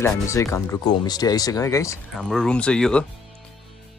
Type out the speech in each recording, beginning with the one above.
Finally हामी चाहिँ घाम्रोको homestay आइसक्यौँ है गाइस। हाम्रो रुम चाहिँ यो हो।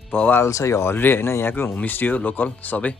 भवाल छ यो हलले होइन, यहाँको होमस्टे हो लोकल सबै।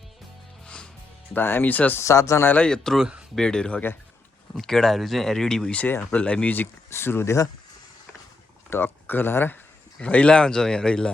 हामी छ 7 जनालाई यत्रो बेडहरू हो क्या। केटाहरू चाहिँ रेडी भइसक्यो, हाम्रो लाइभ म्युजिक सुरु हुँदैछ। टक्क लाएर रैला हुन्छ यहाँ, रैला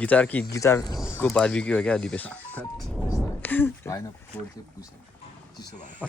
गिटारको बार्बिक्यू हो क्या दिपेश।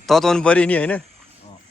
तताउनु पऱ्यो नि होइन,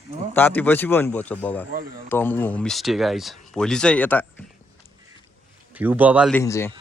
तातेपछि पो अनि बच्छ बबाल। तमु होमस्टे गाइज। भोलि चाहिँ यता भ्यू बबाल देखिन्छ यहाँ।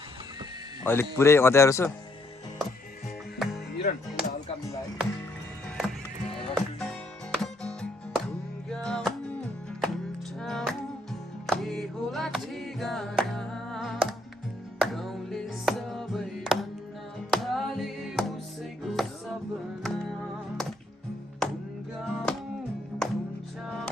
अहिले पुरै अँध्यारो छ।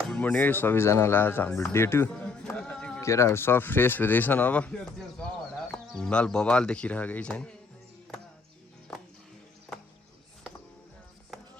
गुड मर्निङ है सबैजनालाई। आज हाम्रो डे 2। केटाहरू सब फ्रेस हुँदैछन्। अब हिमाल बबाल देखिरहेकै छैन।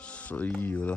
सही हो ल।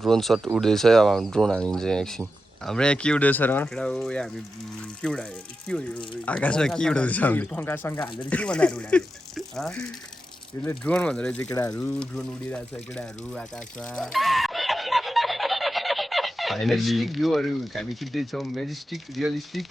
ड्रोन सट उड्दैछ। अब हाम्रो ड्रोन हानिन्छ यहाँ एकछिन। हाम्रो यहाँ के उड्दैछ र आकाशमा के उडाउँदैछ हामीले? पङ्खासँग हालेर के बनाएर उडायो? यसले ड्रोन भनेर चाहिँ केटाहरू ड्रोन उडिरहेको छ। केटाहरू आकाशमा फाइनली भ्यूहरू हामी खिच्दैछौँ। Majestic realistic.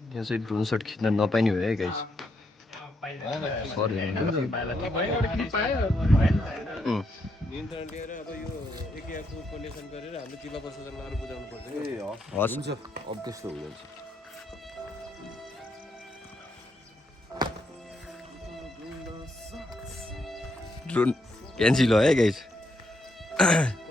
यहाँ चाहिँ ड्रोन सट खिच्न नपाइने भयो है गाइस। ड्रोन क्यान्सिल हो है गाइस।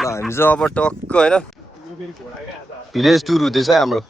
हामी चाहिँ अब टक्क होइन भिलेज टुर हुँदैछ है हाम्रो।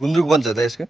गुन्द्रुक बन्छ त यसको?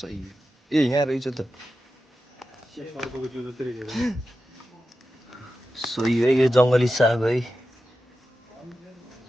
सही। ए यहाँ रहेछ त। सही है, यो जङ्गली साग है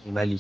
हिमाली।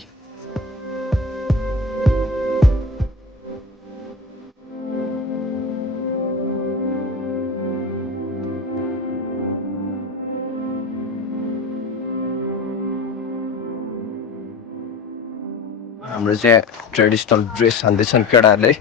हाम्रो चाहिँ ट्रेडिसनल ड्रेस हाल्दैछन् केटाहरूले।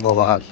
बबाल।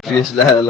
ड्रेस लगाएर ल।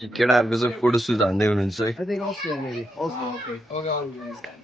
केटाहरूको चाहिँ फोटो सुट हान्दै हुनुहुन्छ है। I think I'll stand maybe. Okay, I'll stand.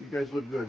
You guys look good.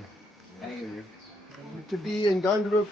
To be in Gandruk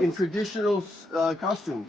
in traditional costume.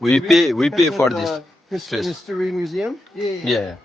We pay for this. History museum. Yeah.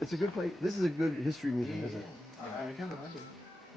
It's a good place. This is a good history museum, isn't it?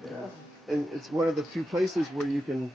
Yeah. And it's one of the few places where you can,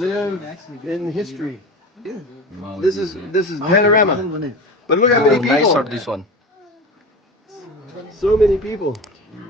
live in history. This is panorama. But look how many people. Nice shot this one. So many people.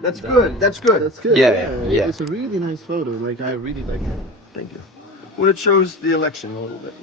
That's good. That's good. That's good. Yeah. It's a really nice photo. Like I really like it. Thank you. Well, it shows the election a little bit,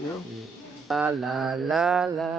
La la la la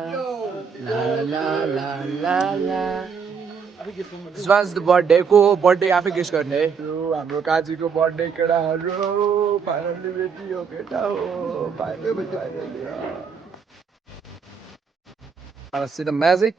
la la la la la. This was the birthday को birthday आफै guess गर्ने हाम्रो काजीको birthday केटाहरु finally भेटियो केटा हो finally Wanna see the magic?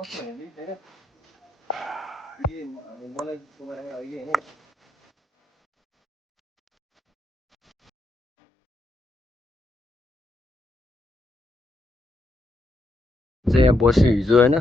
चाहिँ यहाँ बस्यो हिजो होइन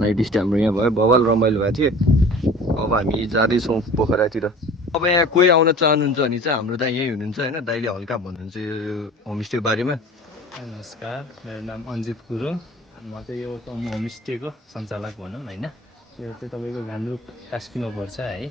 नाइट स्टे हाम्रो यहाँ भयो बवाल रमाइलो भएको थियो अब हामी जाँदैछौँ पोखरातिर अब यहाँ कोही आउन चाहनुहुन्छ भने चाहिँ हाम्रो दाइ यहीँ हुनुहुन्छ होइन दाइले हल्का भन्नुहुन्छ यो होमस्टे बारेमा नमस्कार मेरो नाम अन्जित गुरुङ म चाहिँ यो होमस्टेको सञ्चालक भनौँ होइन यो चाहिँ तपाईँको घान्द्रुक कास्कीमा पर्छ है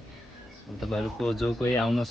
तपाईँहरूको जो कोही आउनु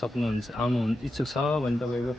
इच्छुक छ भने तपाईँको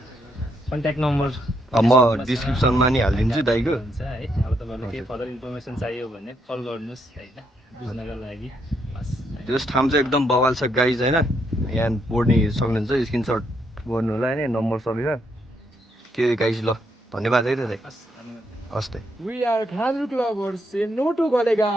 कन्ट्याक्ट नम्बर म डिस्क्रिप्सनमा नि हालिदिन्छु दाइको हुन्छ है अब तपाईँहरूलाई केही फर्दर इन्फर्मेसन चाहियो भने कल गर्नुहोस् होइन बुझ्नको लागि बस त्यस ठाउँ चाहिँ एकदम बवाल छ गाइज होइन यहाँ पढ्ने सक्नुहुन्छ स्क्रिनसट गर्नु होला होइन नम्बर सबैमा के गाइज ल धन्यवाद है त दाइ हस् त We are Gandruk lovers in Noto Galega.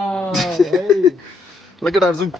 ल केटाहरू जाउँ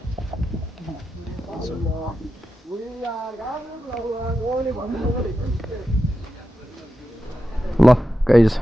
ल गाइज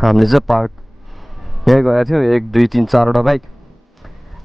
हामीले चाहिँ पार्क यहीँ गएको थियौँ 1 2 3 4वटा बाइक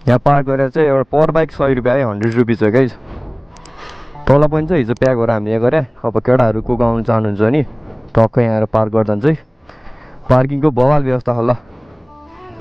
यहाँ पार्क गरेर चाहिँ एउटा पर बाइक 100 रुपियाँ है 100 रुपिस हो गाइज तल पनि चाहिँ हिजो प्याक गरेर हामीले यहाँ गरेँ अब केटाहरू को गाउनु चाहनुहुन्छ भने टक्कै यहाँ आएर पार्क गर्दा चाहिँ पार्किङको बवाल व्यवस्था होला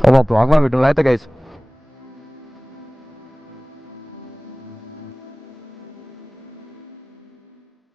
अब भ्लगमा भेटौँला है त गाइज